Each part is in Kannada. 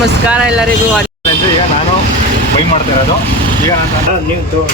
ನಮಸ್ಕಾರ ಎಲ್ಲರಿಗೂ. ಈಗ ನಾನು ಬೈ ಮಾಡ್ತಾ ಇರೋದು. ಈಗ ನಾನು ನೀವು ಇಪ್ಪತ್ತು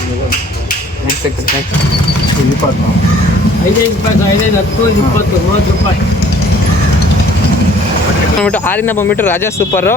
6ರಿಂದ ಬಂದ್ಬಿಟ್ಟು ರಾಜಾ ಸೂಪರು,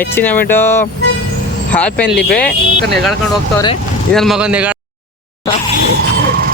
ಹೆಚ್ಚಿನ ಬಿಟ್ಟು ಹಾಲ್ಪೇನ್ ಲಿಬೆ ನೆಗಾಡ್ಕೊಂಡು ಹೋಗ್ತವ್ರೆ. ಇದನ್ನ ಮಗ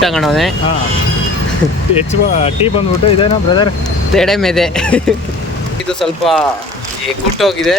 ತಗೊಂಡವನೆ. ಟೀ ಬಂದ್ಬಿಟ್ಟು ಇದೇನೋ ಬ್ರದರ್ ತೆಡೆ ಮೆದೆ. ಇದು ಸ್ವಲ್ಪ ಕುಟ್ಟೋಗಿದೆ.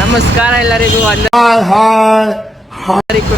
ನಮಸ್ಕಾರ ಎಲ್ಲರಿಗೂ.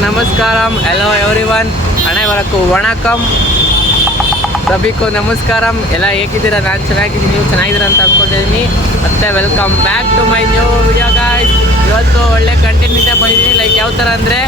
ನಮಸ್ಕಾರಂ. ಹೆಲೋ ಎವ್ರಿವನ್, ಅನೇವರಕ್ಕೂ ವಣಕಂ, ಸಭಿಕೋ ನಮಸ್ಕಾರಂ. ಎಲ್ಲ ಹೇಗಿದ್ದೀರಾ? ನಾನು ಚೆನ್ನಾಗಿದ್ದೀನಿ, ನೀವು ಚೆನ್ನಾಗಿದ್ದೀರಾ ಅಂತ ಅಂದ್ಕೊಂಡಿದ್ದೀನಿ. ಮತ್ತೆ welcome back to my new video guys. ಇವತ್ತು ಒಳ್ಳೆ ಕಂಟೆಂಟ್ ಇಂದ ಬಂದಿದ್ದೀನಿ. ಲೈಕ್ ಯಾವ ಥರ ಅಂದರೆ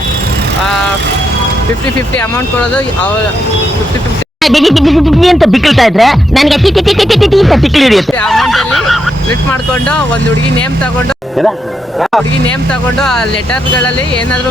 50-50 ಅಮೌಂಟ್ ಕೊಡೋದು. 50-50 ಅಂತ ಬಿಕ್ಕಳ್ತಾ ಇದ್ರೆ ನನಗೆ ಅಮೌಂಟಲ್ಲಿ ಸ್ಪ್ಲಿಟ್ ಮಾಡಿಕೊಂಡು ಒಂದು ಹುಡುಗಿ ನೇಮ್ ತಗೊಂಡು ಆ ಲೆಟರ್ಗಳಲ್ಲಿ ಏನಾದರೂ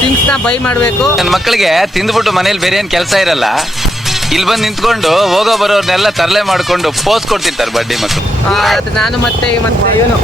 ಥಿಂಗ್ಸ್ನ ಬೈ ಮಾಡಬೇಕು. ನನ್ನ ಮಕ್ಕಳಿಗೆ ತಿಂದ್ಬಿಟ್ಟು ಮನೇಲಿ ಬೇರೆ ಏನು ಕೆಲಸ ಇರಲ್ಲ, ಇಲ್ಲಿ ಬಂದು ನಿಂತ್ಕೊಂಡು ಹೋಗೋ ಬರೋರ್ನೆಲ್ಲ ತರಲೆ ಮಾಡ್ಕೊಂಡು ಪೋಸ್ ಕೊಡ್ತಿರ್ತಾರೆ ಬಡ್ಡಿ ಮಕ್ಕಳು. ನಾನು ಮತ್ತೆ ಇವನು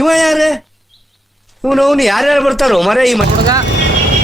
ಇವ ಯಾರೇ ಇವನು ಯಾರ್ಯಾರು ಬರ್ತಾರೋ ಮರೇ ಈ ಹುಡುಗ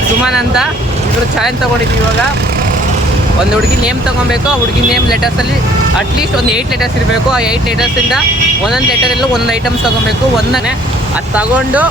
ಸುಮನ್ ಅಂತ ಇವರು ಚಾಲೆಂಜ್ ತಗೊಂಡಿದ್ದೀವಿ. ಇವಾಗ ಒಂದು ಹುಡುಗಿ ನೇಮ್ ತೊಗೊಬೇಕು. ಆ ಹುಡುಗಿ ನೇಮ್ ಲೆಟರ್ಸಲ್ಲಿ ಅಟ್ಲೀಸ್ಟ್ ಒಂದು 8 ಲೆಟರ್ಸ್ ಇರಬೇಕು. ಆ 8 ಲೆಟರ್ಸಿಂದ ಒಂದೊಂದು ಲೆಟರಲ್ಲೂ ಒಂದೊಂದು ಐಟಮ್ಸ್ ತೊಗೊಬೇಕು. ಒಂದನೇ ಅದು ತಗೊಂಡು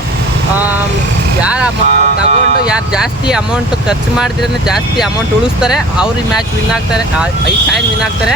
ಯಾರು ಜಾಸ್ತಿ ಅಮೌಂಟ್ ಖರ್ಚು ಮಾಡಿದ್ರೆ ಜಾಸ್ತಿ ಅಮೌಂಟ್ ಉಳಿಸ್ತಾರೆ, ಅವ್ರು ಈ ಮ್ಯಾಚ್ ವಿನ್ ಆಗ್ತಾರೆ, 5 ಕಾಯಿನ್ ವಿನ್ ಆಗ್ತಾರೆ.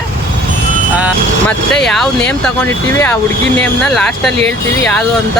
ಮತ್ತು ಯಾವ ನೇಮ್ ತೊಗೊಂಡಿರ್ತೀವಿ ಆ ಹುಡುಗಿ ನೇಮ್ನ ಲಾಸ್ಟಲ್ಲಿ ಹೇಳ್ತೀವಿ ಯಾವುದು ಅಂತ.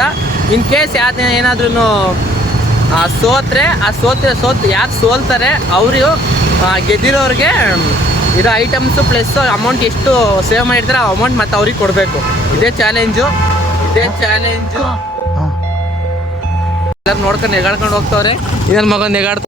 ಇನ್ ಕೇಸ್ ಯಾರು ಏನಾದ್ರೂ ಸೋತ್ರೆ ಯಾರು ಸೋಲ್ತಾರೆ ಅವರು ಗೆದ್ದಿರೋರಿಗೆ ಇರೋ ಐಟಮ್ಸು ಪ್ಲಸ್ ಅಮೌಂಟ್ ಎಷ್ಟು ಸೇವ್ ಮಾಡಿರ್ತಾರೆ ಆ ಅಮೌಂಟ್ ಮತ್ತೆ ಅವ್ರಿಗೆ ಕೊಡಬೇಕು. ಇದೇ ಚಾಲೆಂಜು. ಎಲ್ಲರೂ ನೋಡ್ಕೊಂಡು ನೆಗಾಡ್ಕೊಂಡು ಹೋಗ್ತವ್ರೆ. ಇದನ್ನ ಮಗ ನೆಗಾಡ್ತ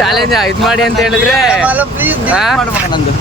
ಚಾಲೆಂಜ್ ಇದು ಮಾಡಿ ಅಂತ ಹೇಳಿದ್ರೆ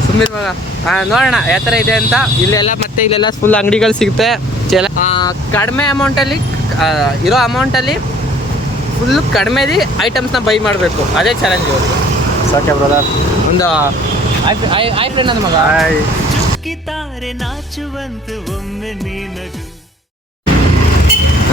ಸುಮ್ಮನೆ ಮಗ ನೋಡೋಣ ಯಾವ ಥರ ಇದೆ ಅಂತ. ಇಲ್ಲೆಲ್ಲ ಫುಲ್ ಅಂಗಡಿಗಳು ಸಿಗುತ್ತೆ. ಕಡಿಮೆ ಅಮೌಂಟಲ್ಲಿ ಇರೋ ಅಮೌಂಟಲ್ಲಿ ಫುಲ್ ಕಡಿಮೆದಿ ಐಟಮ್ಸ್ನ ಬೈ ಮಾಡಬೇಕು. ಅದೇ ಚಾಲೆಂಜ್ ಇವತ್ತು. ಸಾಕೆ ಬ್ರದರ್. ಒಂದು ಐ ಫ್ರೆಂಡ್ ನನ್ನ ಮಗ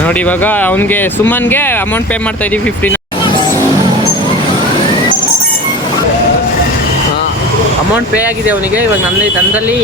ನೋಡಿ. ಇವಾಗ ಅವನಿಗೆ ಸುಮನ್ಗೆ ಅಮೌಂಟ್ ಪೇ ಮಾಡ್ತಾ ಇದೀವಿ 50. ಅಮೌಂಟ್ ಪೇ ಆಗಿದೆ ಅವನಿಗೆ. ಇವಾಗ ನನ್ನಲ್ಲಿ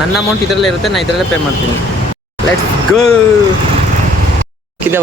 ನನ್ನ ಅಮೌಂಟ್ ಇದರಲ್ಲೇ ಇರುತ್ತೆ, ನಾನು ಇದರಲ್ಲೇ ಪೇ ಮಾಡ್ತೀನಿ. Let's go.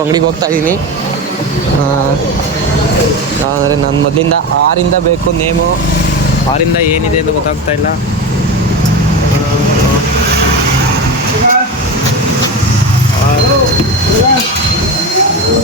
ಅಂಗಡಿಗೆ ಹೋಗ್ತಾ ಇದ್ದೀನಿ. ಅಂದರೆ ನನ್ನ ಮೊದಲಿಂದ 6ರಿಂದ ಬೇಕು ನೇಮು. 6ರಿಂದ ಏನಿದೆ ಅಂತ ಗೊತ್ತಾಗ್ತಾ ಇಲ್ಲ.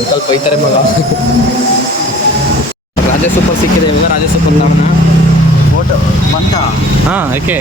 ಸ್ವಲ್ಪ ಬೈತಾರೆ ಮಗ. ರಾಜಾ ಸೂಪರ್ ಸಿಕ್ಕಿದೆ ಇವಾಗ. ರಾಜಾ ಸೂಪರ್ ತಗೋಣ. ಫೋಟೋ ಬಂತ? ಹಾಂ, ಯಾಕೆ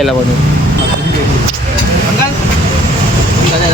ಇಲ್ಲ ಬಂದು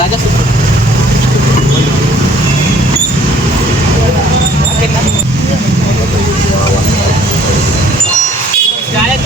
ರಾಜಾ ಸೂಪರ್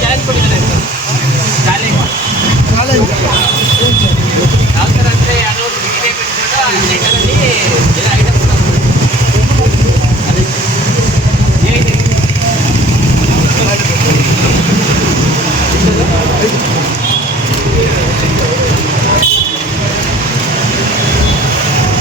ಚಾಲೆಂಜ್ ಕೊಟ್ಟಿದ್ದಾರೆ. ಯಾವ ಥರ ಅಂದರೆ ಯಾವುದೋ ಒಂದು ವಿಡಿಯೋ ಬಿಟ್ಕೊಂಡು ಲೆಟರಲ್ಲಿ ಎಲ್ಲ ಐಟಮ್ಸ್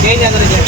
ಚೇಂಜ್ ಆಗೋದಿದೆ.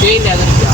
ಚೇಂಜ್ ಆಗೋದಿಲ್ಲ.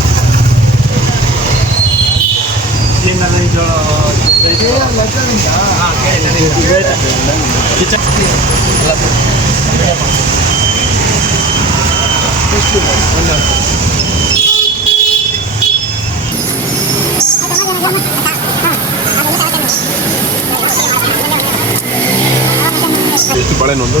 ಬಾಳೆನೊಂದು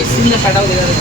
ಎಷ್ಟಿಂದ ಕಟಾವಿದ್ದಾರೆ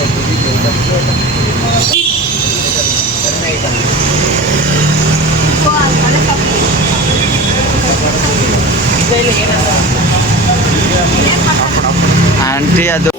ಆಂಟಿ ಅದು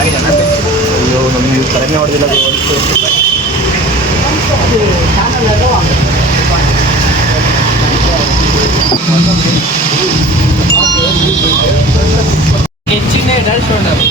ಅಯ್ಯೋ ನಮ್ಗೆ ಕಡಿಮೆ ಹೊಡೆದಿಲ್ಲ. ಹೆಚ್ಚಿನ ಡಲ್ ಶೋಲ್ಡರ್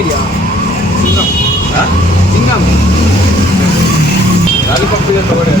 ಇದೆಯಾ ಸಿಂಗಮ್ ಲಾಲಿಪಾಪ್ ಇದೆ ತಗೊಳ್ಳಿ.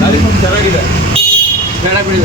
ಲಾಲಿಪಾಪ್ ಚೆನ್ನಾಗಿದೆ. ಬೇಡ ಬಿಡಿ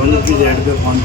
ಒಂದು ಪೀಸ್ ಎರಡು ಬೇಕು ಅಂತ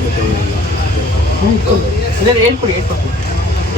ಹೇಳ್ಕೊಡಿ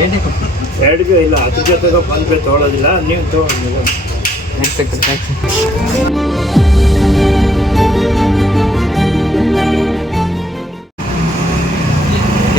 ಎಣ್ಣೆ ಕೊಟ್ಟು ಎರಡಿಗೆ ಇಲ್ಲ, ಅದ್ರ ಜೊತೆಗೆ ಫೋನ್ ಪೇ ತೊಗೊಳೋದಿಲ್ಲ, ನೀವು ತೊಗೊಂಡು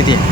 ಇದೆಯಾ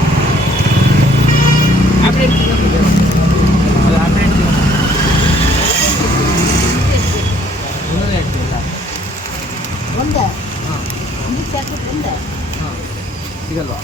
ಸಿಗಲ್ವಾ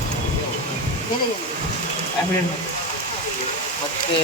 ಮತ್ತೆ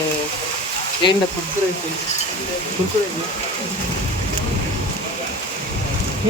ಏನಿಲ್ಲ ಕುರ್ಕುರೆ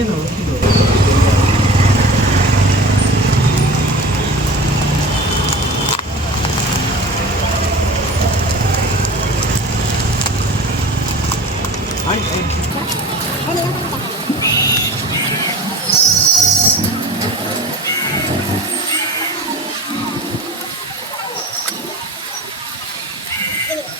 ಏನು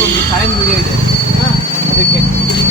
ಒಂದು ಸೈನ್ ವಿಡಿಯೋ ಇದೆ ಅದಕ್ಕೆ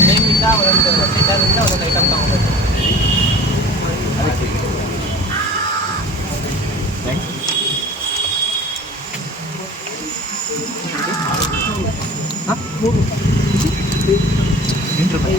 ನೇಮಿಂದ ಒಂದೊಂದು ಲೆಟರಿಂದ ಒಂದೊಂದು ಐಟಮ್ ತಗೋಬೇಕು ಅದಕ್ಕೆ ಹಾಂ 8 ರೂಪಾಯಿ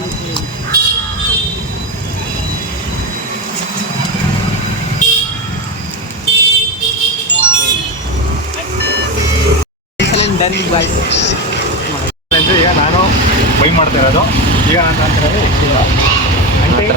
ಡನ್ ಬಾಯ್ಸ್. ಅಂದರೆ ಈಗ ನಾನು ಬೈ ಮಾಡ್ತಾ ಇರೋದು, ಈಗ ನಾನು ಅಂತಿರೋದು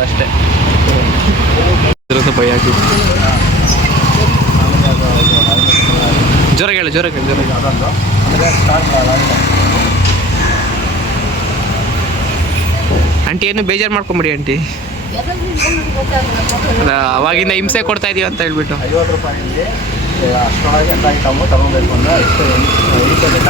ಅಷ್ಟೇ ಭಯ ಆಗಿ ಜೋರಾಗಿ ಹೇಳಿ ಅದೊಂದು ಅಂದರೆ ಸ್ಟಾರ್ಟ್ ಆಂಟಿ ಏನು ಬೇಜಾರು ಮಾಡ್ಕೊಂಬಿಡಿ ಆಂಟಿ, ಅವಾಗಿಂದ ಹಿಂಸೆ ಕೊಡ್ತಾ ಇದೀವಿ ಅಂತ ಹೇಳ್ಬಿಟ್ಟು 50 ರೂಪಾಯಿಗೆ ಅಷ್ಟರೊಳಗೆ ಎಲ್ಲ ಐಟಮು ತೊಗೊಬೇಕು ಅಂದರೆ ಎಷ್ಟು 8 ಲೆಕ್ಕ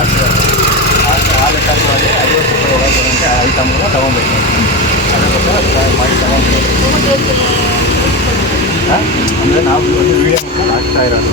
ಆ ಲೆಕ್ಕದಲ್ಲಿ 50 ರೂಪಾಯಿ ಒಳಗೆ ಬರೋಂಥ ಐಟಮ್ನ ತೊಗೊಬೇಕು. ಅದಕ್ಕೋಸ್ಕರ ಮಾಡಿ ತೊಗೊಬೇಕು. ಅಂದರೆ ನಾವು ಒಂದು ವೀಡಿಯೋ ಮುಖಾಂತರ ಹಾಕ್ತಾ ಇರೋದು.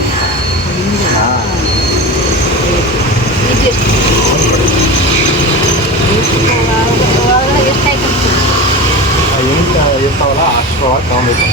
ಹಾಂ ಎಂಟು ಇರ್ತಾವಲ್ಲ ಅಷ್ಟರೊಳಗೆ ತೊಗೊಬೇಕು.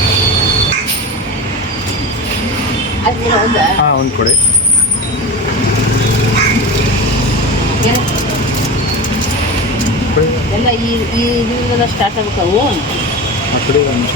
ಹಾಂ ಒಂದು ಕೊಡಿ. ಎಲ್ಲ ಇದರಿಂದ ಸ್ಟಾರ್ಟ್ ಆಗ್ಬೇಕು ಅವು ಆ ಕಡೆ ಒಂದು ನಿಮಿಷ.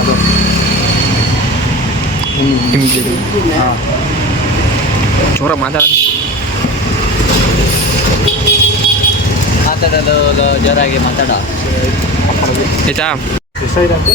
ಅದು ಹಾಂ ಜೋರ ಮಾತಾಡೋದು ಜೋರಾಗಿ ಮಾತಾಡೋ ಆಯ್ತಾ. ಎಷ್ಟಾಗಿದೆ ಅಂತೆ?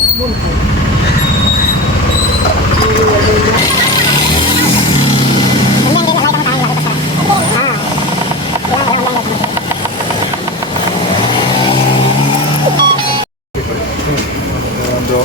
ಒಂದು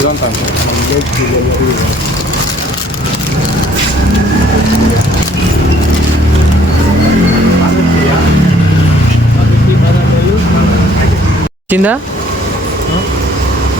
ಇದೊಂದು ನಮಗೆ ಹೆಚ್ಚಿಂದ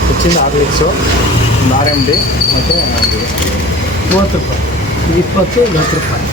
ಹೆಚ್ಚಿಂದ 6 ಮಿಕ್ಸು ಒಂದು RMD ಮತ್ತು ಒಂದು 30 ರೂಪಾಯಿ, 20, 10 ರೂಪಾಯಿ,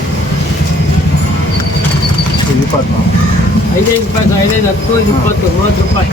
20 5 ರೂಪಾಯಿ, 5, 10, 20, 30 ರೂಪಾಯಿ.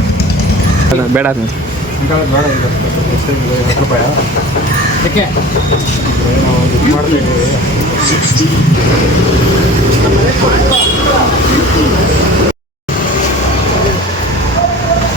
ಬೇಡ ಅಂಕಲ್ ಬೇಡ ಈಗ ಎಷ್ಟು 10 ರೂಪಾಯಿ ಯಾಕೆ ನಾವು ಇದು ಮಾಡ್ತಾ ಇದ್ದೀವಿ.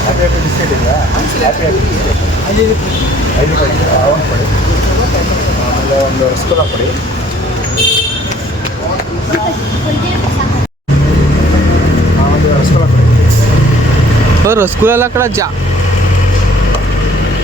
ಹ್ಯಾಪಿ ಬಿಸ್ಕೆಟ್ ಇಲ್ಲ ಹ್ಯಾಪಿ ಬಿಸ್ಕೆಟ್ 5 ರೂಪಾಯಿ ಒಂದು ಕೊಡಿ. ಆಮೇಲೆ ಒಂದು ರಸಗುಲ್ಲ ಕೊಡಿ. ಒಂದು ರಸಗುಲ್ಲ ಕೊಡಿ. ರಸಗುಲ್ಲ ಕಡೆ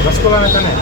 ರಸಗುಲ್ಲನೇ ತಾನೆ?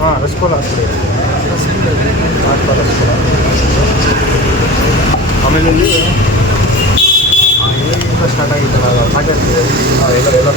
ಹಾಂ ರಸಗುಲ್ಲ ಕೊಡಿ. ರಸಗುಲ್ಲ ಆಮೇಲೆ ಇಲ್ಲಿ ಈಗ ಸ್ಟಾರ್ಟ್ ಆಗಿತ್ತಲ್ಲ ಅದು ಪ್ಯಾಕೆಟ್ ಎಲ್ಲ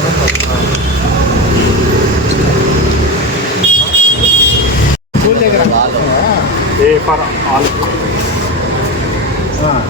ಫಾರ್ ಆಲ್ ಹಾಂ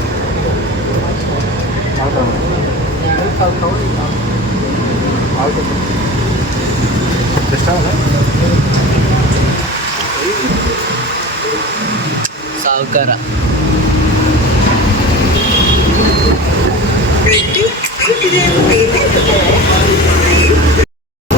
ಆಯ್ತು ಎಷ್ಟಾಗಲ್ಲ ಸಾವುಕಾರ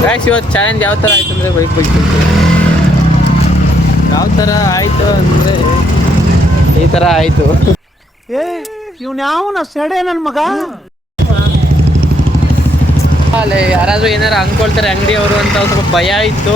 ಗೈಸ್ ಇವತ್ತು ಚಾಲೆಂಜ್ ಯಾವ ಥರ ಆಯಿತು ಅಂದರೆ ಬೈಕ್ ಯಾವ ಥರ ಆಯಿತು ಅಂದರೆ ಈ ಥರ ಆಯಿತು. ಇವ್ನ ಸೆಡೆ ನನ್ನ ಮಗ. ಅಲ್ಲೇ ಯಾರಾದರೂ ಏನಾರು ಅಂದ್ಕೊಳ್ತಾರೆ ಅಂಗಡಿಯವರು ಅಂತ ಸ್ವಲ್ಪ ಭಯ ಇತ್ತು.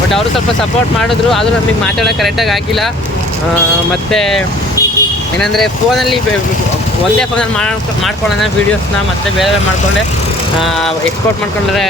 ಬಟ್ ಅವರು ಸ್ವಲ್ಪ ಸಪೋರ್ಟ್ ಮಾಡಿದ್ರು, ಆದರೂ ನಮಗೆ ಮಾತಾಡೋಕೆ ಕರೆಕ್ಟಾಗಿ ಆಗಿಲ್ಲ. ಮತ್ತು ಏನಂದರೆ ಫೋನಲ್ಲಿ ಒಂದೇ ಫೋನಲ್ಲಿ ಮಾಡ್ಕೊಳ್ಳೋಣ ವೀಡಿಯೋಸ್ನ ಮತ್ತು ಬೇರೆ ಮಾಡಿಕೊಂಡೆ ಎಕ್ಸ್ಪೋರ್ಟ್ ಮಾಡ್ಕೊಂಡ್ರೆ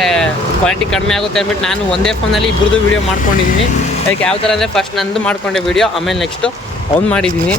ಕ್ವಾಲಿಟಿ ಕಡಿಮೆ ಆಗುತ್ತೆ ಅಂದ್ಬಿಟ್ಟು ನಾನು ಒಂದೇ ಫೋನಲ್ಲಿ ಇಬ್ಬರದು ವೀಡಿಯೋ ಮಾಡ್ಕೊಂಡಿದ್ದೀನಿ. ಅದಕ್ಕೆ ಯಾವ ಥರ ಅಂದರೆ ಫಸ್ಟ್ ನಂದು ಮಾಡ್ಕೊಂಡೆ ವೀಡಿಯೋ, ಆಮೇಲೆ ನೆಕ್ಸ್ಟು ಅವ್ನು ಮಾಡಿದ್ದೀನಿ.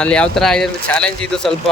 ಅಲ್ಲಿ ಯಾವ ಥರ ಇದೆ ಅಂದರೆ ಚಾಲೆಂಜ್ ಇದು ಸ್ವಲ್ಪ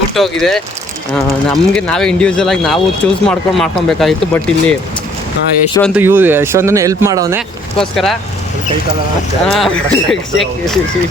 ಗುಟ್ಟೋಗಿದೆ. ನಮಗೆ ನಾವೇ ಇಂಡಿವಿಜುವಲ್ ಆಗಿ ನಾವು ಚೂಸ್ ಮಾಡ್ಕೊಬೇಕಾಗಿತ್ತು. ಬಟ್ ಇಲ್ಲಿ ಯಶವಂತನ ಹೆಲ್ಪ್ ಮಾಡೋನೆ ಅದಕ್ಕೋಸ್ಕರ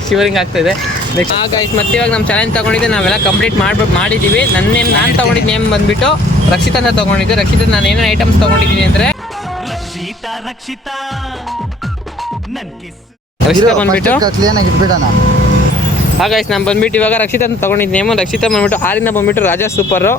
ಶಿವರಿಂಗ್ ಆಗ್ತಾಯಿದೆ. ನೆಕ್ಸ್ಟ್ ಗೈಸ್ ಮತ್ತೆ ಇವಾಗ ನಮ್ಮ ಚಾಲೆಂಜ್ ತೊಗೊಂಡಿದ್ದೆ, ನಾವೆಲ್ಲ ಕಂಪ್ಲೀಟ್ ಮಾಡಿದ್ದೀವಿ. ನಾನು ತೊಗೊಂಡಿದ್ದು ನೇಮ್ ಬಂದುಬಿಟ್ಟು ರಕ್ಷಿತಾ ಅಂತ ತೊಗೊಂಡಿದ್ದೆ. ರಕ್ಷಿತಾ ನಾನು ಏನೇನು ಐಟಮ್ಸ್ ತೊಗೊಂಡಿದ್ದೀನಿ ಅಂದರೆ ರಕ್ಷಿತಾ ಬಂದುಬಿಟ್ಟು ಕ್ಲೀನಾಗಿ ಇಟ್ಬಿಡೋಣ. ಗೈಸ್ ನಾನು ಬಂದುಬಿಟ್ಟು ಇವಾಗ ರಕ್ಷಿತಾ ಅಂತ ತೊಗೊಂಡಿದ್ದು ನೇಮು. ರಕ್ಷಿತಾ ಬಂದುಬಿಟ್ಟು ಆರಿಂದ ಬಂದುಬಿಟ್ಟು ರಾಜಾ ಸೂಪರು,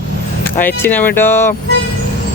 ಹೆಚ್ಚಿನ ಬಂದುಬಿಟ್ಟು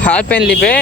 ಹಾಲ್ ಪೆನ್ ಲಿಬೆ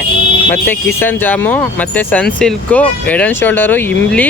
ಮತ್ತು ಕಿಸನ್ ಜಾಮು ಮತ್ತು Sunsilk, Head and Shoulders, Imli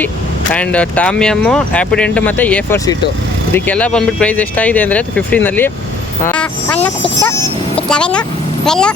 and ಟಾಮಿಯಮ್ಮು, ಆ್ಯಪಿಡೆಂಟು ಮತ್ತು A4 ಸೀಟು. ಇದಕ್ಕೆಲ್ಲ ಬಂದುಬಿಟ್ಟು ಪ್ರೈಸ್ ಎಷ್ಟಾಗಿದೆ ಅಂದರೆ 15ನಲ್ಲಿ 1, 6, 6, 11, 12,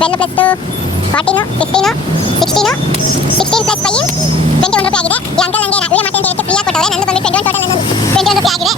12 + 2, 14, 15, 16, 16 + 5, 21 ರೂಪಾಯಿ ಆಗಿದೆ. ಈ ಅಂಕಲ್ ನನಗೆ ವಿಡಿಯೋ ಮಾಡ್ತೀನಿ ಅಂತ ಫ್ರೀಯಾಗಿ ಕೊಟ್ಟವ್ರೆ. ನಂದು ಬಂದು 21 ಟೋಟಲ್ 21 ರೂಪಾಯಿ ಆಗಿದೆ.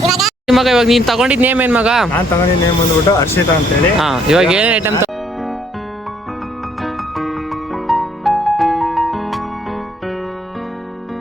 ಇವಾಗ ನೀನು ತೊಗೊಂಡಿದ್ದು ನೇಮ್ ಏನು ಮಗ? ನಾನು ತಗೊಂಡಿದ್ದು ನೇಮ್ ಬಂದ್ಬಿಟ್ಟು ಹರ್ಷಿತಾ ಅಂತೇಳಿ. ಹಾಂ, ಇವಾಗ ಏನು ಐಟಮ್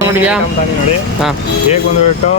ತಗೊಂಡಿದ್ಯಾ? ನೋಡಿ ಹಾಂ, ಹೇಗೆ ಬಂದ್ಬಿಟ್ಟು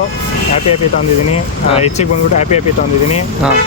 ಹ್ಯಾಪಿ ತಂದಿದ್ದೀನಿ, ಹೆಚ್ಚಿಗೆ ಬಂದ್ಬಿಟ್ಟು ಹ್ಯಾಪಿ ತಂದಿದ್ದೀನಿ,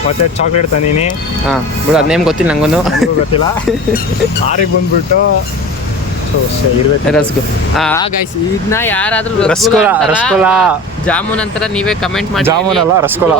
ಮತ್ತೆ ಚಾಕ್ಲೇಟ್ ತಂದಿದ್ದೀನಿ. ಹಾಂ ಬಿಡು, ಅದು ನೇಮ್ ಗೊತ್ತಿಲ್ಲ ನಂಗೊಂದು, ನನಗೂ ಗೊತ್ತಿಲ್ಲ. ಆರಿಗೆ ಬಂದ್ಬಿಟ್ಟು ರಸ್ಗು. ಗೈಸ್ ಇದನ್ನ ಯಾರಾದರೂ ರಸಗುಲ್ಲ ಜಾಮೂನ್ ಅಂತಾರ ನೀವೇ ಕಮೆಂಟ್ ಮಾಡಿ. ಜಾಮೂನ್ ಅಲ್ಲ, ರಸಗುಲ್ಲ.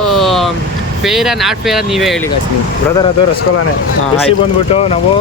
ಫೇರಾ ನಾಟ್ ಫೇರಾ ನೀವೇ ಹೇಳಿ ಗೈಸ್ ನೀವು. ಬ್ರದರ್ ಅದು ರಸಗುಲ್ಲಾನೇ. ಹೆಚ್ಚಿಗೆ ಬಂದ್ಬಿಟ್ಟು ನಾವು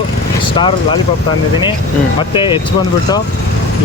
ಸ್ಟಾರ್ ಲಾಲಿಪಾಪ್ ತಂದಿದ್ದೀನಿ, ಮತ್ತೆ ಹೆಚ್ಚು ಬಂದ್ಬಿಟ್ಟು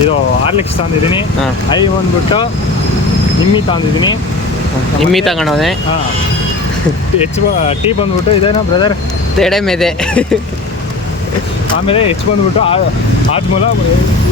ಇದು ಹಾರ್ಲಿಕ್ಸ್ ತಂದಿದ್ದೀನಿ. ಐ ಬಂದ್ಬಿಟ್ಟು ಇಮ್ಮಿ ತಂದಿದ್ದೀನಿ. ಇಮ್ಮಿ ತಗೊಂಡವನೆ. ಹಾಂ, ಹೆಚ್ಚು ಟೀ ಬಂದ್ಬಿಟ್ಟು ಇದೇನಾ ಬ್ರದರ್ ತೆಡೆ ಮೆದೆ. ಆಮೇಲೆ ಹೆಚ್ಚು ಬಂದ್ಬಿಟ್ಟು ಆದ್ಮೂಲ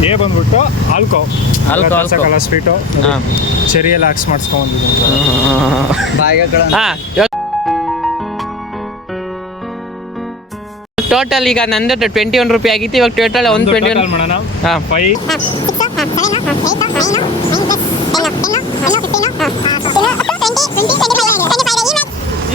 ಎ ಬಂದ್ಬಿಟ್ಟು ಆಲ್ಕೋ ಕಲರ್ ಸ್ವೀಟು ಚೆರಿ ಎಲ್ಲ ಹಾಕ್ಸ್ ಮಾಡಿಸ್ಕೊಂಡ್ಬಂದಿದ್ದೀನಿ. ಟೋಟಲ್ ಈಗ ನಂದು 21 ರೂಪಾಯಿ ಆಗಿತ್ತು. ಇವಾಗ ಟೋಟಲ್ 121 ಮಾಡೋಣ. ಹಾಂ, 5 ಈ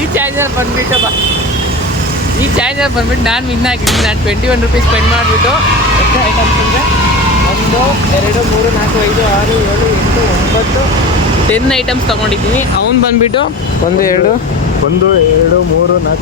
ಚಾರ್ಜರ್ ಬಂದ್ಬಿಟ್ಟು ನಾನು ವಿನ್ ಆಗಿದ್ದೀನಿ. ನಾನು 21 ರೂಪೀಸ್ ಸ್ಪೆಂಡ್ ಮಾಡಿಬಿಟ್ಟು ಎಷ್ಟು ಐಟಮ್ಸ್ ಅಂದರೆ 1, 2, 3, 4, 5, 6, 7, 8, 9, 10 ಐಟಮ್ಸ್ ತೊಗೊಂಡಿದ್ದೀನಿ. ಅವ್ನು ಬಂದುಬಿಟ್ಟು 1, 2, 1, 2, 3, 4, 5,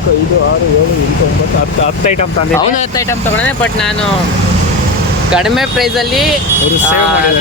6, 7, 8, 9, 10 ಐಟಮ್ ತಂದೆ. ಅವನು 10 ಐಟಮ್ ತೊಗೊಂಡೆ. ಬಟ್ ನಾನು ಕಡಿಮೆ ಪ್ರೈಸಲ್ಲಿ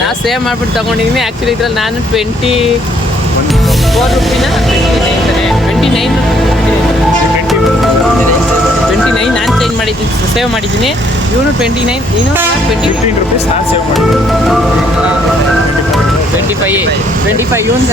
ನಾನು ಸೇವ್ ಮಾಡಿಬಿಟ್ಟು ತೊಗೊಂಡಿದ್ದೀನಿ. ಆ್ಯಕ್ಚುಲಿ ಇದ್ರಲ್ಲಿ ನಾನು 24 ರೂಪಿನ 29 ನಾನು ಚೇಂಜ್ ಮಾಡಿದ್ದೀನಿ, ಸೇವ್ ಮಾಡಿದ್ದೀನಿ. ಇವನು 29, ನೀನು 15 ರೂಪೀಸ್ ನಾನು ಸೇವ್ ಮಾಡಿದ್ದೀನಿ. 25 ಇವನ್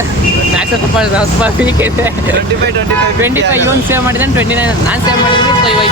ಮ್ಯಾಕ್ಸ್ ಸ್ವಲ್ಪ ವೀಕ್ ಇದೆ. 25 ಇವನ್ ಸೇವ್ ಮಾಡಿದ್ದಾನೆ, 29 ನಾನು ಸೇವ್ ಮಾಡಿದ್ದೀನಿ. ಸೊ ಇವಾಗ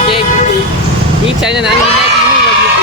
ಈ ಚಾಲೆಂಜ್ ನಾನು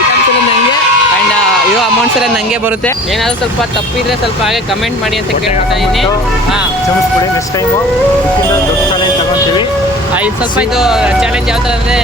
ಐಟಮ್ಸ್ ಎಲ್ಲ ನನಗೆ ಆ್ಯಂಡ್ ಇರೋ ಅಮೌಂಟ್ಸ್ ಎಲ್ಲ ನನಗೆ ಬರುತ್ತೆ. ಏನಾದರೂ ಸ್ವಲ್ಪ ತಪ್ಪಿದ್ರೆ ಸ್ವಲ್ಪ ಹಾಗೆ ಕಮೆಂಟ್ ಮಾಡಿ ಅಂತ ಕೇಳ್ತಾ ಇದ್ದೀನಿ. ಹಾಂ, ಕ್ಷಮಿಸ್ಬಿಡಿ, ನೆಕ್ಸ್ಟ್ ಟೈಮು ಇದಕ್ಕಿಂತ ದೊಡ್ಡ ಚಾಲೆಂಜ್ ತಗೊತೀವಿ. ಇದು ಸ್ವಲ್ಪ ಇದು ಚಾಲೆಂಜ್ ಯಾವ ಥರ ಅಂದರೆ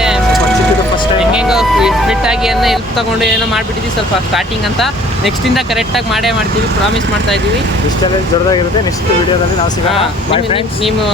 ಫಸ್ಟ್ ಟೈಮ್ ಹೆಂಗೆಂಗೋ ಸ್ಪ್ಲಿಟ್ ಆಗಿ ಏನೋ ಹೆಲ್ಪ್ ತೊಗೊಂಡು ಏನೋ ಮಾಡಿಬಿಟ್ಟಿದ್ದೀವಿ ಸ್ವಲ್ಪ ಸ್ಟಾರ್ಟಿಂಗ್ ಅಂತ. ನೆಕ್ಸ್ಟಿಂದ ಕರೆಕ್ಟಾಗಿ ಮಾಡೇ ಮಾಡ್ತೀವಿ, ಪ್ರಾಮಿಸ್ ಮಾಡ್ತಾ ಇದ್ದೀವಿ. ಇಷ್ಟು ಚಾಲೆಂಜ್ ದೊಡ್ಡದಾಗಿರುತ್ತೆ. ನೆಕ್ಸ್ಟ್ ವಿಡಿಯೋದಲ್ಲಿ ನಾವು ಸಿಗೋಣ. Bye friends. ನೀವು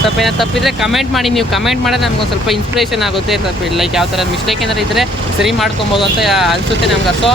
ಸ್ವಲ್ಪ ಏನೋ ತಪ್ಪಿದ್ರೆ ಕಮೆಂಟ್ ಮಾಡಿ. ನೀವು ಕಮೆಂಟ್ ಮಾಡೋದು ನಮ್ಗೆ ಸ್ವಲ್ಪ ಇನ್ಸ್ಪಿರೇಷನ್ ಆಗುತ್ತೆ. ಸ್ವಲ್ಪ ಲೈಕ್ ಯಾವ ಥರ ಮಿಸ್ಟೇಕ್ ಏನಾದ್ರು ಇದ್ದರೆ ಸರಿ ಮಾಡ್ಕೊಬೋದು ಅಂತ ಅನಿಸುತ್ತೆ ನಮ್ಗೆ. ಸೊ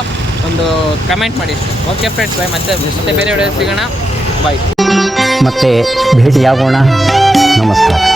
ಒಂದು ಕಮೆಂಟ್ ಮಾಡಿ. ಓಕೆ ಫ್ರೆಂಡ್ಸ್, ಬಾಯ್. ಮತ್ತೆ ಬೇರೆ ವಿಡಿಯೋ ಸಿಗೋಣ. ಬಾಯ್. ಮತ್ತೆ ಭೇಟಿಯಾಗೋಣ. ನಮಸ್ಕಾರ.